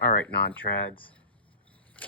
All right, non-trads.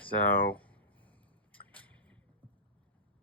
So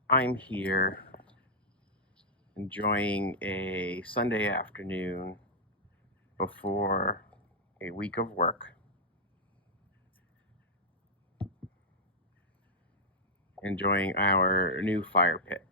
I'm here enjoying a Sunday afternoon before a week of work, enjoying our new fire pit.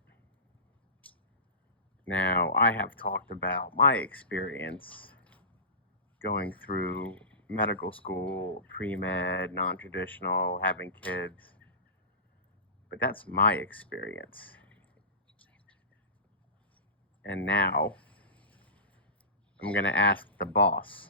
Now, I have talked about my experience going through medical school, pre med, non traditional, having kids, but that's my experience. And now I'm going to ask the boss.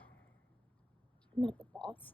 I'm not the boss.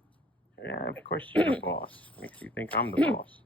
Yeah, of course you're the boss. Makes you think I'm the boss.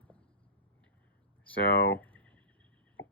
So,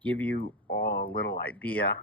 give you all a little idea.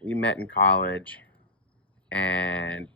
We met in college and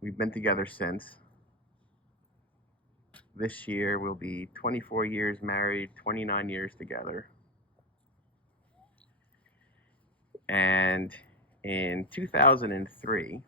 we've been together since. This year we'll be 24 years married, 29 years together. And in 2003,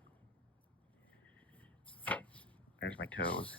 there's my toes.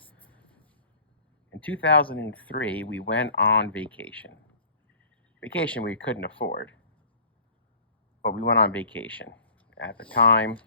In 2003, we went on vacation. Vacation we couldn't afford, but we went on vacation. At the time,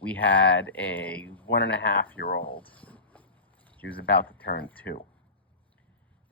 we had a 1.5-year old. She was about to turn 2.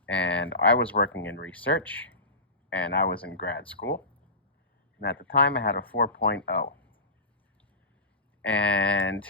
And I was working in research, and I was in grad school. And at the time, I had a 4.0. And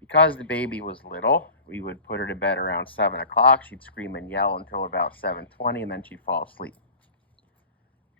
because the baby was little, we would put her to bed around 7 o'clock. She'd scream and yell until about 7:20, and then she'd fall asleep.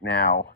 Now,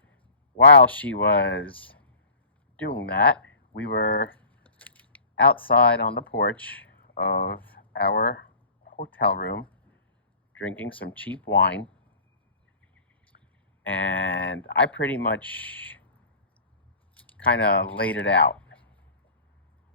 while she was doing that, we were outside on the porch of our hotel room drinking some cheap wine. And I pretty much kind of laid it out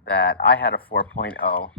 that I had a 4.0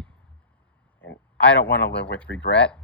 and I don't want to live with regret.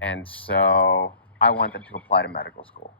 And so I wanted to apply to medical school.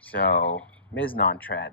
So, Ms. Nontrad,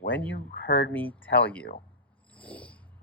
when you heard me tell you,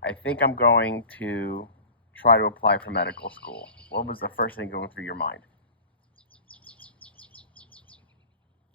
I think I'm going to try to apply for medical school, what was the first thing going through your mind?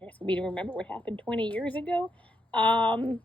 I guess we remember what happened 20 years ago. Um,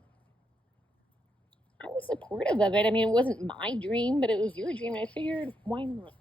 I was supportive of it. I mean, it wasn't my dream, but it was your dream. And I figured, why not?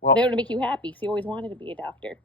Well, They would make you happy because you always wanted to be a doctor.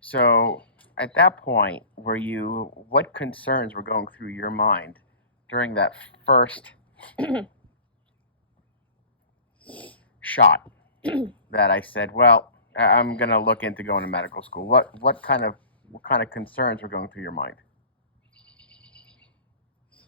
so at that point, what concerns were going through your mind during that first shot that I said, well, I'm going to look into going to medical school? What kind of concerns were going through your mind?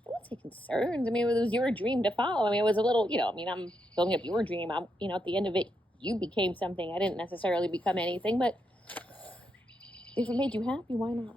I wouldn't say concerns. I mean, it was your dream to follow. I mean, it was a little, I mean, I'm building up your dream. At the end of it, you became something. I didn't necessarily become anything, but if it made you happy, why not?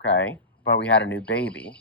Okay, but we had a new baby.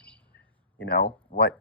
What?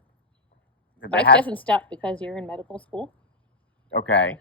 Life doesn't stop because you're in medical school. Okay.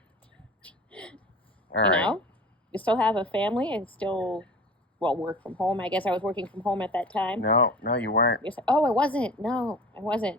All You right. know, you still have a family and still, well, work from home. I guess I was working from home at that time. No, no, you weren't. You said, oh, I wasn't. No, I wasn't.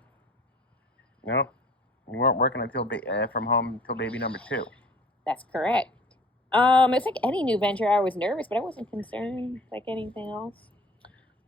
No, you weren't working from home until baby number 2. That's correct. It's like any new venture. I was nervous, but I wasn't concerned like anything else.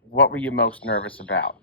What were you most nervous about?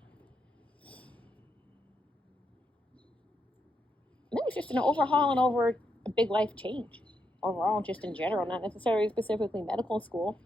It was just an overhaul and over a big life change. Overall, just in general, not necessarily specifically medical school.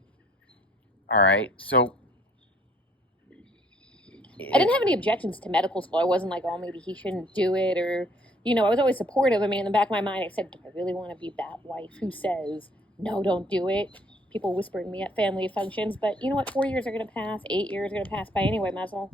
All right. So I didn't have any objections to medical school. I wasn't like, oh, maybe he shouldn't do it, or I was always supportive. I mean, in the back of my mind, I said, do I really want to be that wife who says no, don't do it? People whispering me at family functions, but you know what? 4 years are going to pass. 8 years are going to pass by anyway. Might as well.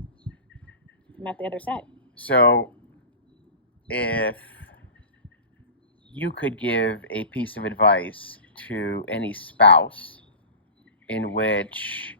I'm at the other side. So if you could give a piece of advice to any spouse in which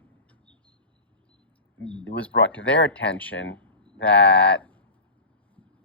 it was brought to their attention that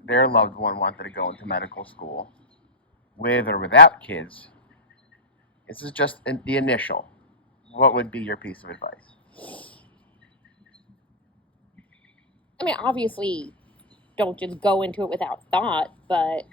their loved one wanted to go into medical school with or without kids, this is just the initial. What would be your piece of advice? I mean, obviously, don't just go into it without thought, but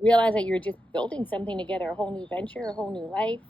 realize that you're just building something together, a whole new venture, a whole new life,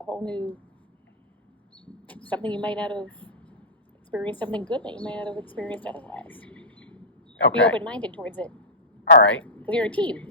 a whole new something you might not have experienced, something good that you might not have experienced otherwise. Be Okay. open-minded towards it All right. because you're a team.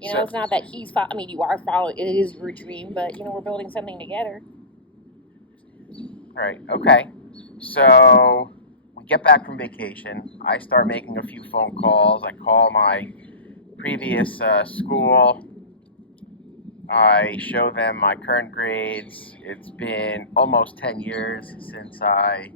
You know, So- it's not that I mean, you are following. It is your dream, but you know, we're building something together. All right. Okay. So we get back from vacation. I start making a few phone calls. I call my previous school. I show them my current grades. It's been almost 10 years since I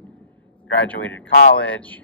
graduated college.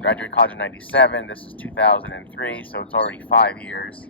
Graduated college in 97. This is 2003, so it's already 5 years.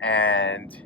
And,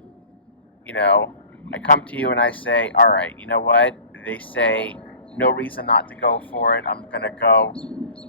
you know, I come to you and I say, all right, you know what? They say, no reason not to go for it. I'm going to go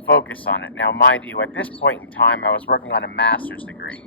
focus on it. Now, mind you, at this point in time, I was working on a master's degree.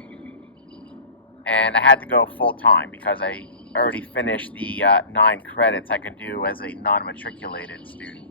And I had to go full time because I already finished the 9 credits I could do as a non-matriculated student.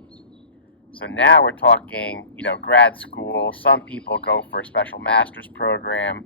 So now we're talking, you know, grad school. Some people go for a special master's program,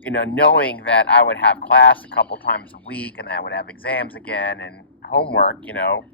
you know, knowing that I would have class a couple times a week and I would have exams again and homework, you know.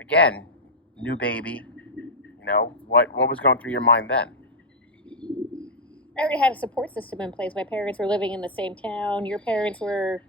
Again, new baby, you know, what was going through your mind then? I already had a support system in place. My parents were living in the same town. Your parents were,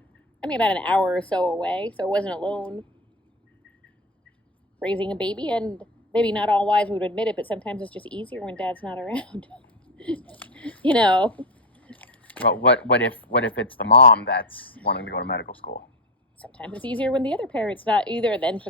I mean, about an hour or so away, so I wasn't alone raising a baby. And maybe not all wives would admit it, but sometimes it's just easier when dad's not around. You know, Well, what if it's the mom that's wanting to go to medical school? sometimes it's easier when the other parent's not either. Then,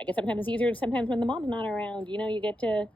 I guess sometimes it's easier. Sometimes when the mom's not around, you know, you get to,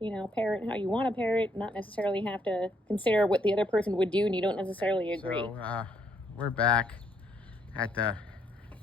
you know, parent how you want to parent, not necessarily have to consider what the other person would do, and you don't necessarily agree. So we're back. Had to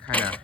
kind of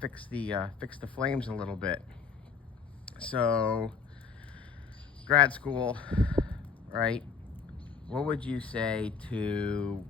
fix the flames a little bit. So grad school, right? What would you say to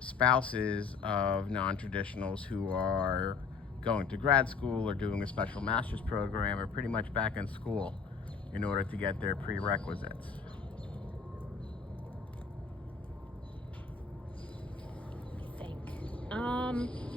spouses of non-traditionals who are going to grad school or doing a special master's program or pretty much back in school in order to get their prerequisites?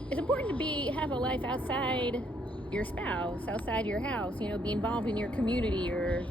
It's important to have a life outside your spouse, outside your house. You know, be involved in your community or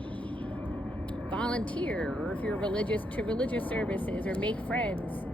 volunteer, or if you're religious, to religious services, or make friends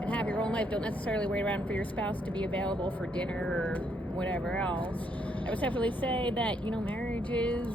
and have your own life. Don't necessarily wait around for your spouse to be available for dinner or whatever else. I would definitely say that, you know, marriage is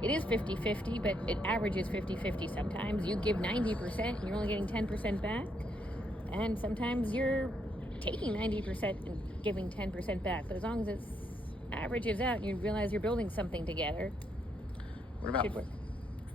50-50, but it averages 50-50 sometimes. You give 90% and you're only getting 10% back, and sometimes you're taking 90% and giving 10% back. But as long as it averages out and you realize you're building something together, What it about should work.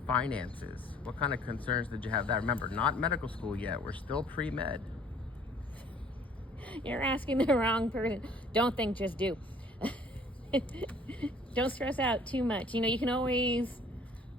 finances? What kind of concerns did you have that? Remember, not medical school yet. We're still pre-med. You're asking the wrong person. Don't think, just do. Don't stress out too much. You know, you can always,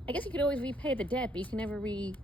I guess you could always repay the debt, but you can never redo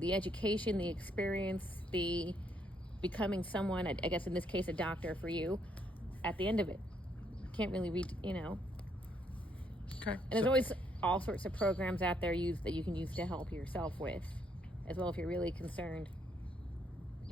the education, the experience, the becoming someone, I guess in this case a doctor for you, at the end of it. Can't really you know. Okay. And there's always all sorts of programs out there that you can use to help yourself with, as well if you're really concerned.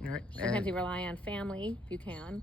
All right. Sometimes you rely on family if you can.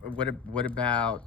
What about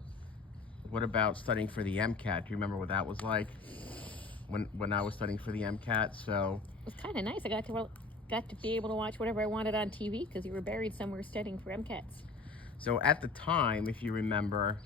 studying for the MCAT? Do you remember what that was like when I was studying for the MCAT? So It was kind of nice. I got to be able to watch whatever I wanted on TV because you were buried somewhere studying for MCATs. So at the time, if you remember,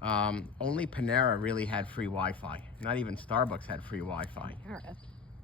only Panera really had free Wi-Fi. Not even Starbucks had free Wi-Fi. Panera.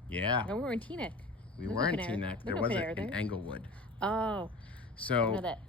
Yeah. No, we were in Teaneck. We There's were no in Panera. Teaneck. There There's no was Panera in there. Englewood. Oh, I know So that.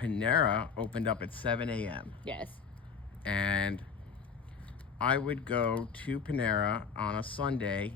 Panera opened up at 7 a.m. Yes. And I would go to Panera on a Sunday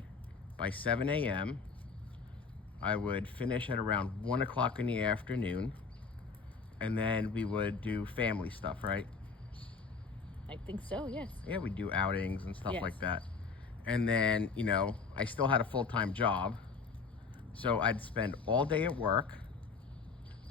by 7 a.m. I would finish at around 1 o'clock in the afternoon. And then we would do family stuff, right? I think so, yes. Yeah, we'd do outings and stuff Yes. like that. And then, you know, I still had a full-time job. So I'd spend all day at work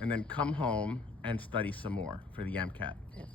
and then come home and study some more for the MCAT. Yes.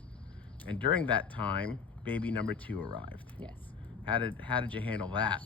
And during that time, baby number 2 arrived. Yes. How did you handle that?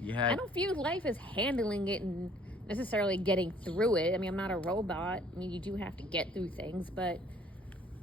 You had I don't view life as handling it and necessarily getting through it. I mean, I'm not a robot. I mean, you do have to get through things, but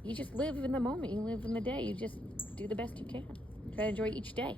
you just live in the moment. You live in the day. You just do the best you can. Try to enjoy each day.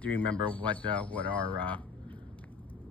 Do you remember what our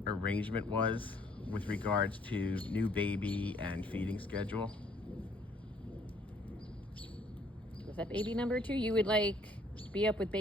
arrangement was with regards to new baby and feeding schedule? Was that baby number 2? You would be up with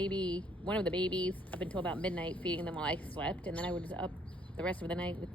one of the babies up until about midnight, feeding them while I slept, and then I was up the rest of the night with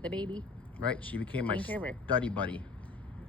the baby. Right, she became my Taking care of her. study buddy.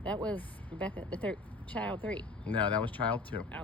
That was Rebecca, the child 3. No, that was child 2. Oh,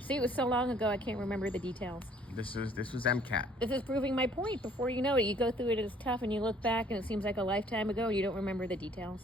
see, it was so long ago I can't remember the details. This was MCAT. This is proving my point. Before you know it, you go through it, it's tough, and you look back, and it seems like a lifetime ago. You don't remember the details.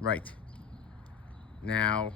Right. Now,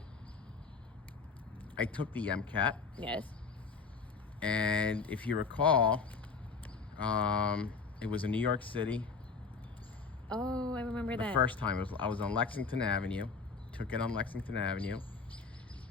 I took the MCAT. Yes. And if you recall, it was in New York City. Oh, I remember The that. first time I was on Lexington Avenue. Took it on Lexington Avenue.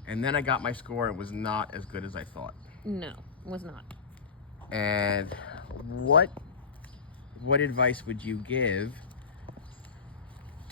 And then I got my score. It was not as good as I thought. No, it was not. And what advice would you give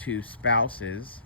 to spouses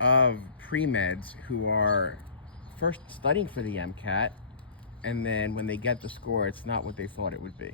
of pre-meds who are first studying for the MCAT, and then when they get the score, it's not what they thought it would be?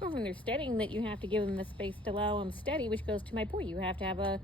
Well, when they're studying, that you have to give them the space to allow them to study, which goes to my point. You have to have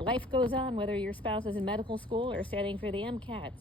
life goes on, whether your spouse is in medical school or studying for the MCATs.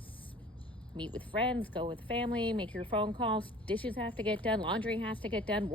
Meet with friends, go with family, make your phone calls, dishes have to get done, laundry has to get done,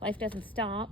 life doesn't stop.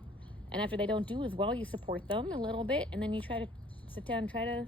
And after they don't do as well, you support them a little bit, and then you try to sit down and try to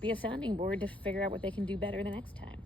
be a sounding board to figure out what they can do better the next time.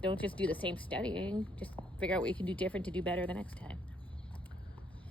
Don't just do the same studying, just figure out what you can do different to do better the next time.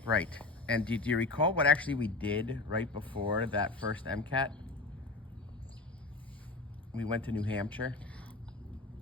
Right. And do you recall what actually we did right before that first MCAT? We went to New Hampshire.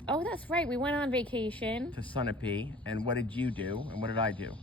Oh, that's right. We went on vacation. To Sunapee. And what did you do? And what did I do?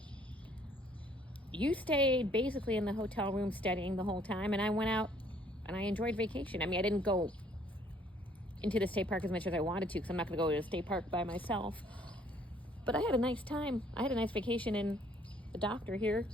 You stayed basically in the hotel room studying the whole time, and I went out and I enjoyed vacation. I mean, I didn't go into the state park as much as I wanted to, because I'm not going to go to the state park by myself. But I had a nice time. I had a nice vacation, and the doctor here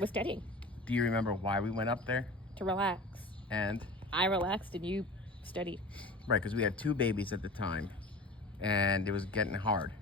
was studying. Do you remember why we went up there? To relax. And? I relaxed and you studied. Right, because we had 2 babies at the time, and it was getting hard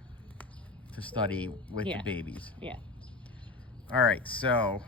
to study with the babies. Yeah. All right, so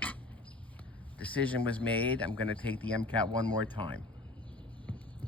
decision was made. I'm going to take the MCAT one more time.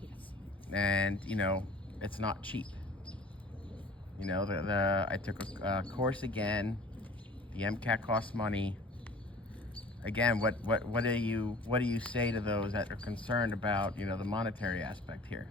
Yes. And, it's not cheap. I took a course again. The MCAT costs money. Again, what do you say to those that are concerned about, the monetary aspect here?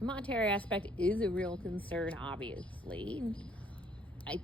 The monetary aspect is a real concern, obviously.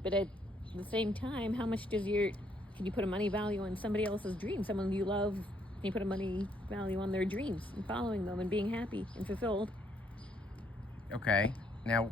But at the same time, how much can you put a money value on somebody else's dream? Someone you love, can you put a money value on their dreams and following them and being happy and fulfilled? Okay. Now,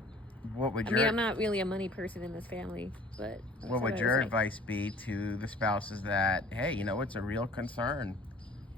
what would your... I mean, I'm not really a money person in this family, but... What would your advice be to the spouses that, hey, it's a real concern.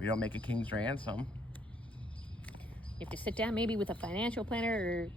We don't make a king's ransom. You have to sit down maybe with a financial planner or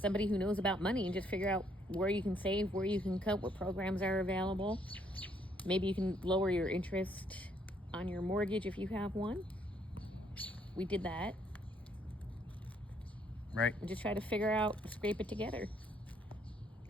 somebody who knows about money and just figure out where you can save, where you can cut, what programs are available. Maybe you can lower your interest on your mortgage if you have one. We did that. Right. And just try to figure out, scrape it together.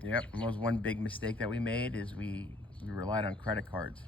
Yep. And that was one big mistake that we made is we relied on credit cards.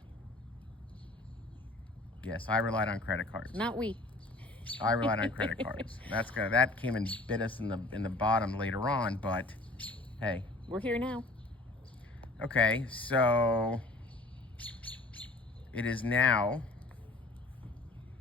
Yes, I relied on credit cards. Not we. I relied on credit cards. That came and bit us in the bottom later on, but hey. We're here now. Okay, so it is now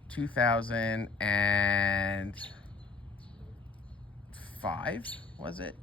2005, was it?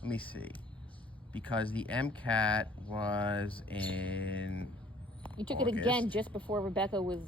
Let me see. Because the MCAT was in You took August. it again just before Rebecca was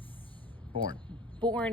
born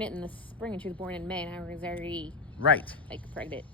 in the spring, and she was born in May, and I was already Right. pregnant.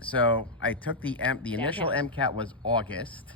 So I took the initial okay. MCAT was August.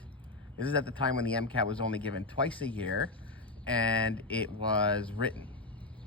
This is at the time when the MCAT was only given twice a year, and it was written,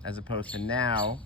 as opposed to now,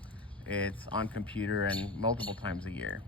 it's on computer and multiple times a year.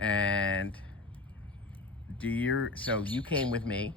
And so you came with me.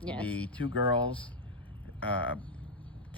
Yes. The two girls,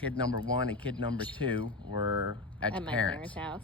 kid number 1 and kid number 2, were at your my parents'. house.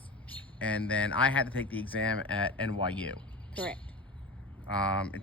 And then I had to take the exam at NYU. Correct.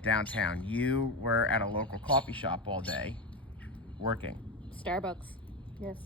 Downtown. You were at a local coffee shop all day, working. Starbucks. Yes.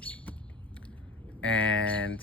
And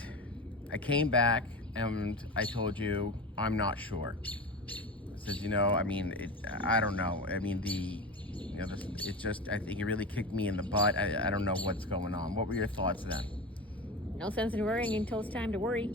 I came back and I told you I'm not sure. I said, I don't know. I mean, it's just, I think it really kicked me in the butt. I don't know what's going on. What were your thoughts then? No sense in worrying until it's time to worry.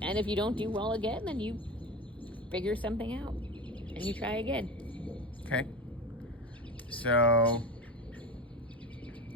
And if you don't do well again, then you figure something out and you try again. Okay. So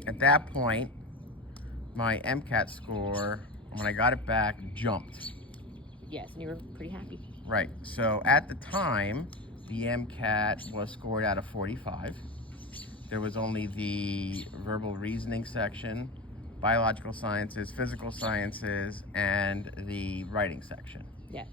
at that point, my MCAT score, when I got it back, jumped. Yes, and you were pretty happy. Right. So at the time, the MCAT was scored out of 45. There was only the verbal reasoning section, biological sciences, physical sciences, and the writing section. Yes.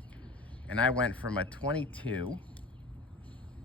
And I went from a 22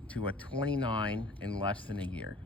to a 29 in less than a year.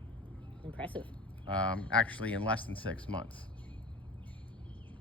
Impressive. Actually, in less than 6 months.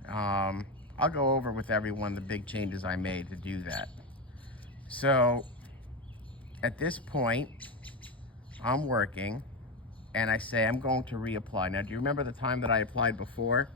I'll go over with everyone the big changes I made to do that. So, at this point, I'm working, and I say I'm going to reapply. Now, do you remember the time that I applied before?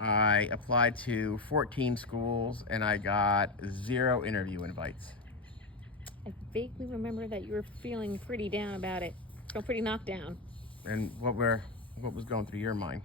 I applied to 14 schools, and I got 0 interview invites. I vaguely remember that you were feeling pretty down about it. Felt pretty knocked down. And what was going through your mind?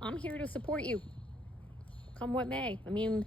I'm here to support you. Come what may. I mean,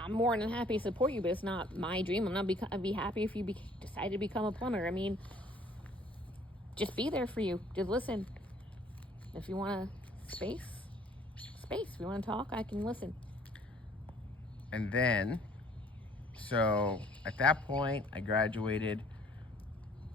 I'm more than happy to support you, but it's not my dream. I'd be happy if you decide to become a plumber. I mean, just be there for you. Just listen. If you want space. If you want to talk, I can listen. And then, so at that point, I graduated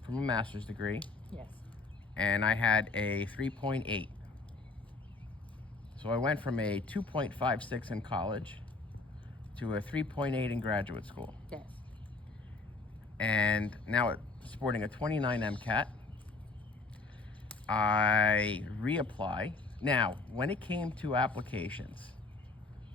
from a master's degree. Yes. And I had a 3.8. So I went from a 2.56 in college to a 3.8 in graduate school. Yes. And now sporting a 29 MCAT, I reapply. Now, when it came to applications,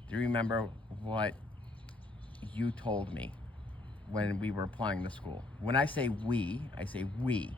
do you remember what you told me when we were applying to school? When I say we, I say we.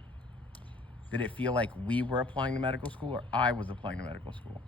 Did it feel like we were applying to medical school or I was applying to medical school?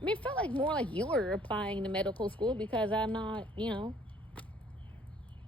I mean, it felt like more like you were applying to medical school because I'm not, I'm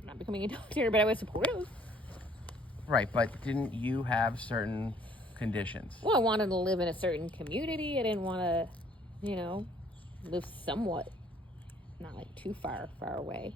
not becoming a doctor, but I was supportive. Right, but didn't you have certain conditions? Well, I wanted to live in a certain community. I didn't want to, live somewhat, not like too far away.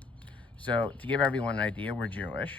So to give everyone an idea, we're Jewish.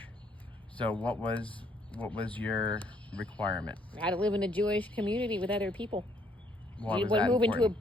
So what was your requirement? I had to live in a Jewish community with other people. Why you was would that move important?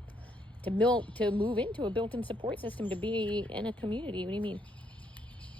to move into a built-in support system to be in a community. What do you mean?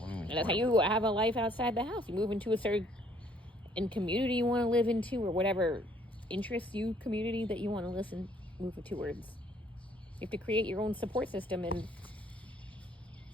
And that's how you have a life outside the house. You move into a certain community you want to live into, or whatever interests you, community that you want to move towards. You have to create your own support system, and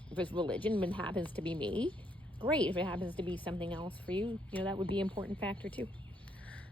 if it's religion, it happens to be me, great. If it happens to be something else for you, that would be an important factor too.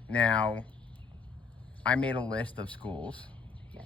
Now, I made a list of schools. Yes.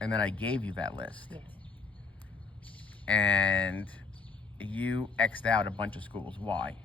And then I gave you that list. Yes. And you X'd out a bunch of schools. Why?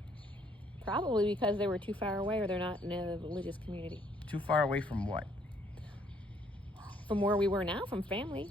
Probably because they were too far away or they're not in a religious community. Too far away from what? From where we were now, from family.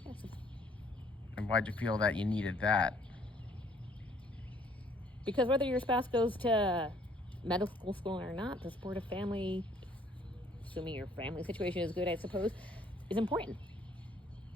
And why'd you feel that you needed that? Because whether your spouse goes to medical school or not, the support of family, assuming your family situation is good, I suppose, is important.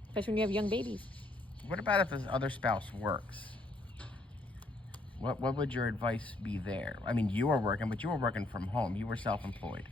Especially when you have young babies. What about if the other spouse works? What would your advice be there? I mean, you were working, but you were working from home. You were self-employed.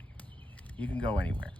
You can go anywhere.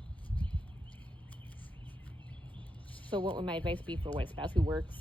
So what would my advice be for a spouse who works,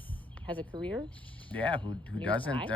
has a career? Yeah, who doesn't,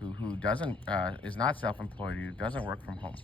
who doesn't, is not self-employed, who doesn't work from home.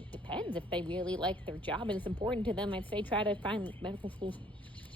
It depends. If they really like their job and it's important to them, I'd say try to find medical schools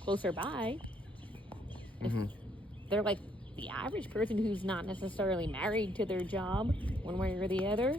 closer by. If they're like the average person who's not necessarily married to their job, one way or the other,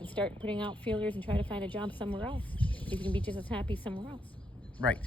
and start putting out feelers and try to find a job somewhere else. You can be just as happy somewhere else. Right.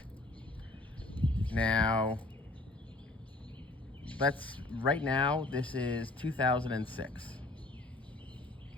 Now, right now, this is 2006.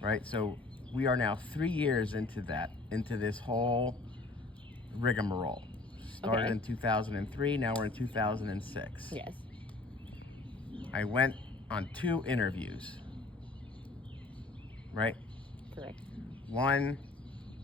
Right? So we are now 3 years into this whole rigmarole. Started in 2003, now we're in 2006. Yes. I went on 2 interviews. Right? Correct. One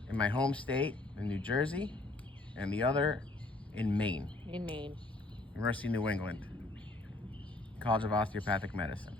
in my home state in New Jersey, and the other in Maine. In Maine. University of New England. College of Osteopathic Medicine.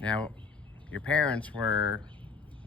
Now, your parents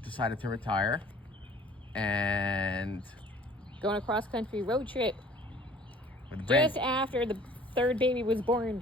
decided to retire, and going a cross-country road trip with just after the 3rd baby was born.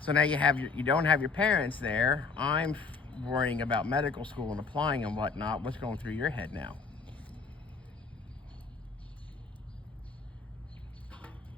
So now you don't have your parents there. I'm worrying about medical school and applying and whatnot. What's going through your head now?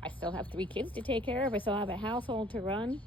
I still have 3 kids to take care of. I still have a household to run.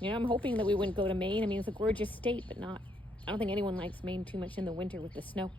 You know, I'm hoping that we wouldn't go to Maine. I mean, it's a gorgeous state, but I don't think anyone likes Maine too much in the winter with the snow.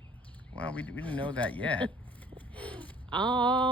Well, we didn't know that yet. But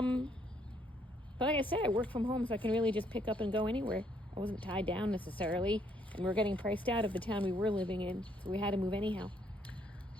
like I said, I work from home, so I can really just pick up and go anywhere. I wasn't tied down necessarily, and we're getting priced out of the town we were living in, so we had to move anyhow.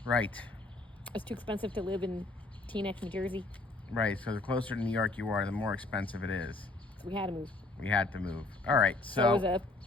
Right. It's too expensive to live in Teaneck, New Jersey. Right, so the closer to New York you are, the more expensive it is. So we had to move. We had to move. All right,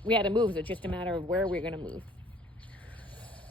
we had to move, so it's just a matter of where we're going to move.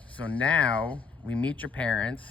So now we meet your parents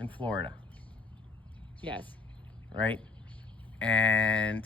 in Florida. Yes. Right? And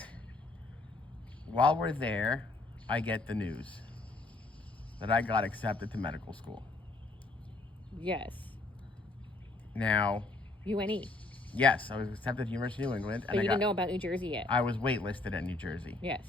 while we're there, I get the news that I got accepted to medical school. Yes. Now, UNE. yes, I was accepted at the University of New England. But you didn't know about New Jersey yet. I was waitlisted at New Jersey. Yes.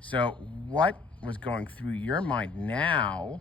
So what was going through your mind now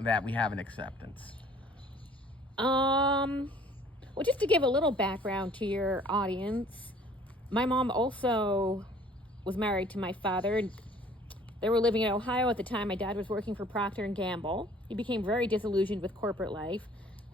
that we have an acceptance? Well, just to give a little background to your audience, my mom also was married to my father. They were living in Ohio at the time. My dad was working for Procter & Gamble. He became very disillusioned with corporate life.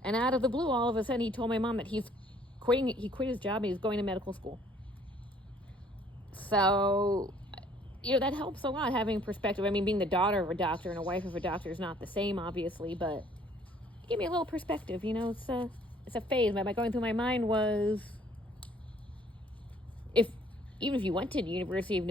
And out of the blue, all of a sudden, he told my mom that he quit his job and he's going to medical school. So, you know, that helps a lot, having perspective. I mean, being the daughter of a doctor and a wife of a doctor is not the same, obviously, but give me a little perspective. You know, it's a phase. My going through my mind was, even if you went to the University of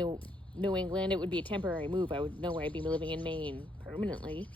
New England, it would be a temporary move. I would know where I'd be living in Maine permanently.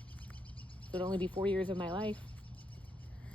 So it'd only be 4 years of my life.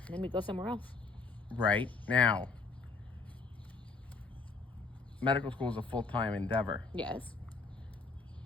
And then we'd go somewhere else. Right. Now, medical school is a full-time endeavor. Yes.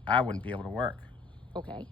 I wouldn't be able to work. Okay.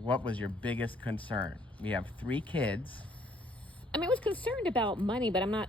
What was your biggest concern? We have 3 kids. I mean, I was concerned about money, but I'm not,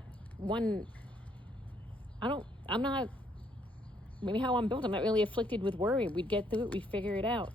maybe how I'm built, I'm not really afflicted with worry. We'd get through it, we'd figure it out.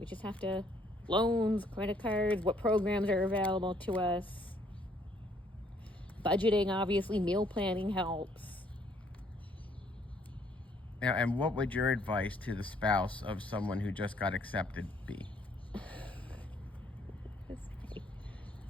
We just have to, loans, credit cards, what programs are available to us. Budgeting, obviously, meal planning helps. Now, and what would your advice to the spouse of someone who just got accepted be?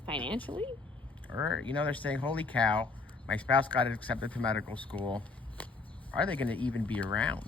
Financially? Or, you know, they're saying, holy cow, my spouse got accepted to medical school. Are they going to even be around?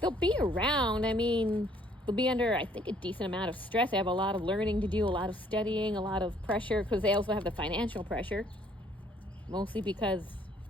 They'll be around. I mean, they'll be under, I think, a decent amount of stress. They have a lot of learning to do, a lot of studying, a lot of pressure, because they also have the financial pressure. Mostly because,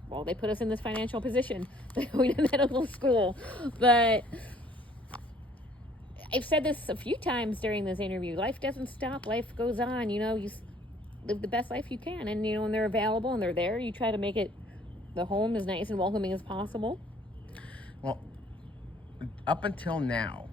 well, they put us in this financial position, going to medical school. But I've said this a few times during this interview. Life doesn't stop. Life goes on. You know, you live the best life you can. And, you know, when they're available and they're there, you try to make it, the home as nice and welcoming as possible. Well, up until now,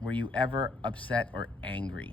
were you ever upset or angry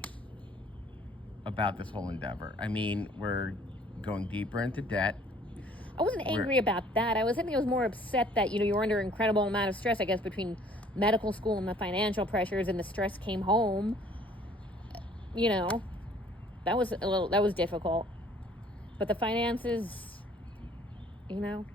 about this whole endeavor? I mean, we're going deeper into debt. I wasn't angry about that. I was more upset that, you know, you were under an incredible amount of stress, I guess, between medical school and the financial pressures, and the stress came home. You know, that was difficult. But the finances, you know,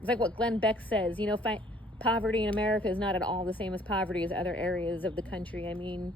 It's like what Glenn Beck says. You know, poverty in America is not at all the same as poverty as other areas of the country. I mean,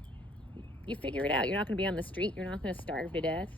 you figure it out. You're not going to be on the street. You're not going to starve to death.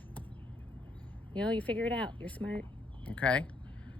You know, you figure it out. You're smart. Okay.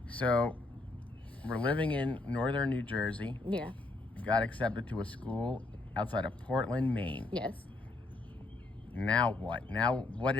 So we're living in northern New Jersey. Yeah. Got accepted to a school outside of Portland, Maine. Yes. Now what? Now what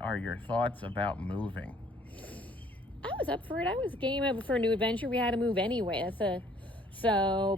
are your thoughts about moving? I was up for it. I was game up for a new adventure. We had to move anyway. But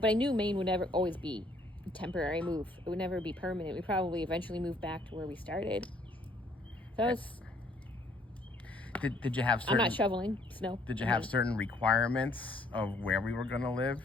I knew Maine would never always be a temporary move. It would never be permanent. We probably eventually move back to where we started. So it's, Did you have certain? I'm not shoveling snow. Did you have certain requirements of where we were going to live?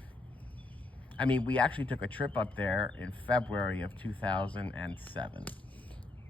I mean, we actually took a trip up there in February of 2007.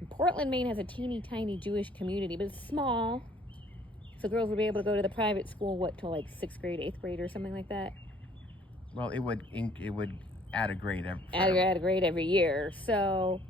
Portland, Maine has a teeny tiny Jewish community, but it's small. So girls would be able to go to the private school, till like 6th grade, 8th grade, or something like that. Well, it would add a grade Add a grade every year. So,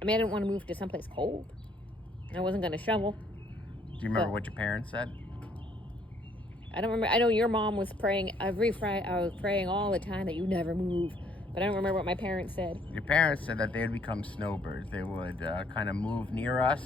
I mean, I didn't want to move to someplace cold. I wasn't going to shovel. Do you remember what your parents said? I don't remember. I know your mom was praying every Friday. I was praying all the time that you never move. But I don't remember what my parents said. Your parents said that they would become snowbirds. They would kind of move near us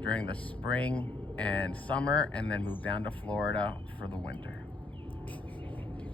during the spring and summer, and then move down to Florida for the winter.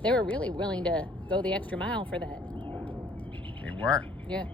They were really willing to go the extra mile for that. They were. Yeah.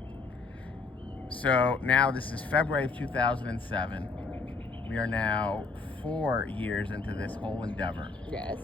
So now this is February of 2007. We are now 4 years into this whole endeavor. Yes.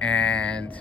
And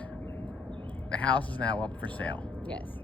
the house is now up for sale. Yes.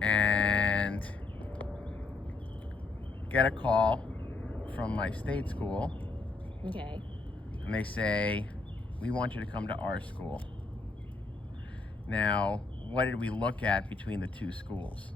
And get a call from my state school. Okay. And they say, we want you to come to our school. Now, what did we look at between the two schools?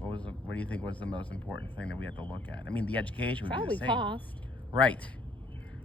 What do you think was the most important thing that we had to look at? I mean, the education would Probably be the same. cost. Right.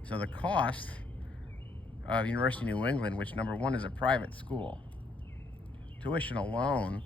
So the cost of University of New England, which number one is a private school, tuition alone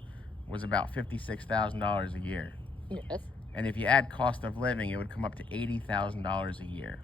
was about $56,000 a year. Yes. And if you add cost of living, it would come up to $80,000 a year.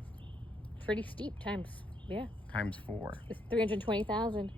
Pretty steep times. Yeah. Times 4. It's 320,000.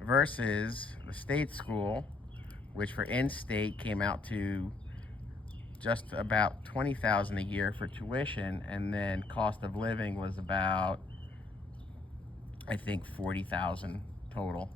Versus the state school, which for in-state came out to just about $20,000 a year for tuition, and then cost of living was about, I think, $40,000 total.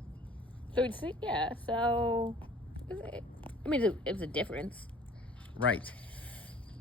So it's yeah. So, I mean, it was a difference. Right,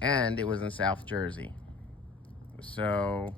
and it was in South Jersey. So,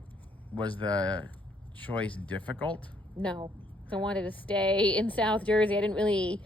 was the choice difficult? No, I wanted to stay in South Jersey. I didn't really.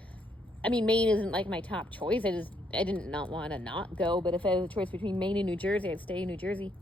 I mean, Maine isn't like my top choice. I did not want to not go. But if I had a choice between Maine and New Jersey, I'd stay in New Jersey.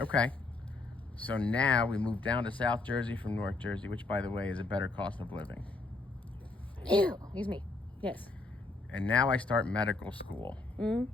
Okay. So now we moved down to South Jersey from North Jersey, which, by the way, is a better cost of living. Ew. Excuse me. Yes. And now I start medical school. Hmm.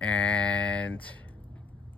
And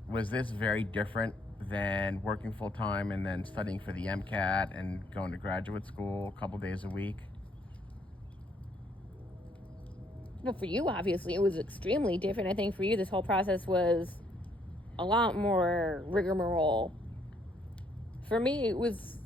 was this very different than working full time and then studying for the MCAT and going to graduate school a couple days a week? No, for you, obviously, it was extremely different. I think for you, this whole process was a lot more rigmarole. For me, it was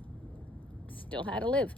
still had to live.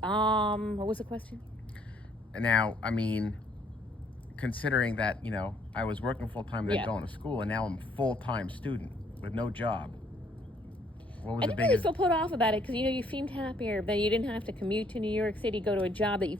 What was the question? Now, I mean, considering that, I was working full time and then going to school, and now I'm a full-time student with no job. What was I the didn't really biggest? feel put off about it because you seemed happier. That you didn't have to commute to New York City, go to a job that you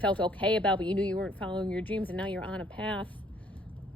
felt okay about, but you knew you weren't following your dreams, and now you're on a path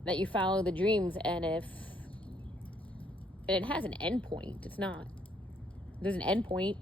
that you follow the dreams. And it has an end point. It's not. There's an end point.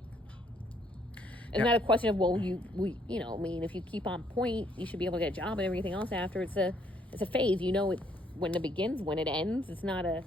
It's not a question of if you keep on point, you should be able to get a job and everything else after. It's a phase. You know it when it begins, when it ends. It's not a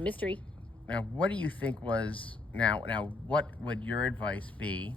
mystery. Now, what do you think was now? What would your advice be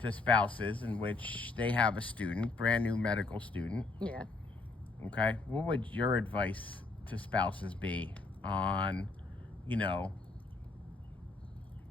to spouses in which they have a student, brand new medical student? Yeah. Okay. What would your advice to spouses be on,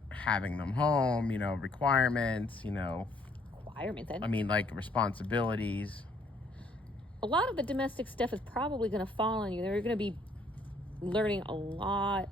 having them home? Requirements. Requirements. I mean, like responsibilities. A lot of the domestic stuff is probably going to fall on you. They're going to be learning a lot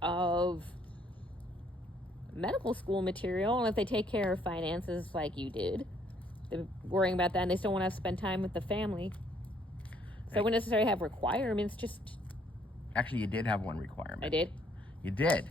of medical school material, and if they take care of finances like you did, they're worrying about that, and they still want to spend time with the family. So I wouldn't necessarily have requirements, just... Actually, you did have one requirement. I did? You did.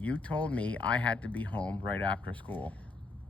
You told me I had to be home right after school.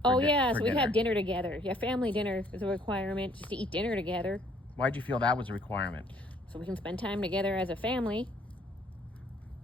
Oh, yeah, so we'd have dinner together. Yeah, family dinner is a requirement, just to eat dinner together. Why'd you feel that was a requirement? So we can spend time together as a family.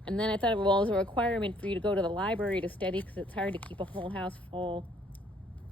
And then I thought, well, it was a requirement for you to go to the library to study, because it's hard to keep a whole house full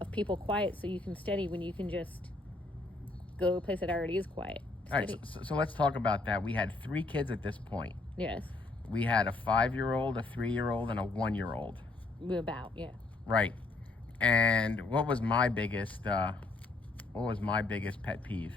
of people quiet, so you can study when you can just go to a place that already is quiet. All right, so let's talk about that. We had 3 kids at this point. Yes. We had a 5-year-old, a 3-year-old, and a 1-year-old. About, yeah. Right. And what was my biggest pet peeve?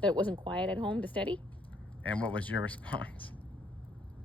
That it wasn't quiet at home to study? And what was your response?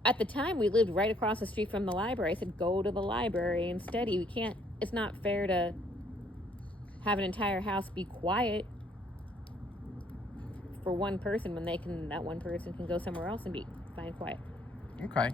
At the time, we lived right across the street from the library. I said, go to the library and study. We can't, it's not fair to have an entire house be quiet for one person when that one person can go somewhere else and find quiet. Okay.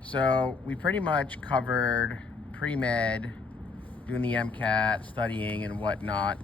So we pretty much covered pre-med, doing the MCAT, studying and whatnot.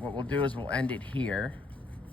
What we'll do is we'll end it here,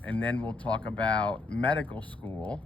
and then we'll talk about medical school.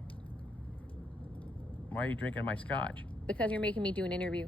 Why are you drinking my scotch? Because you're making me do an interview.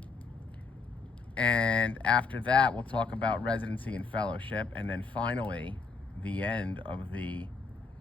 And after that, we'll talk about residency and fellowship, and then finally, the end of the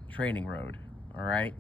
training road. All right?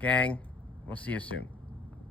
Gang, we'll see you soon.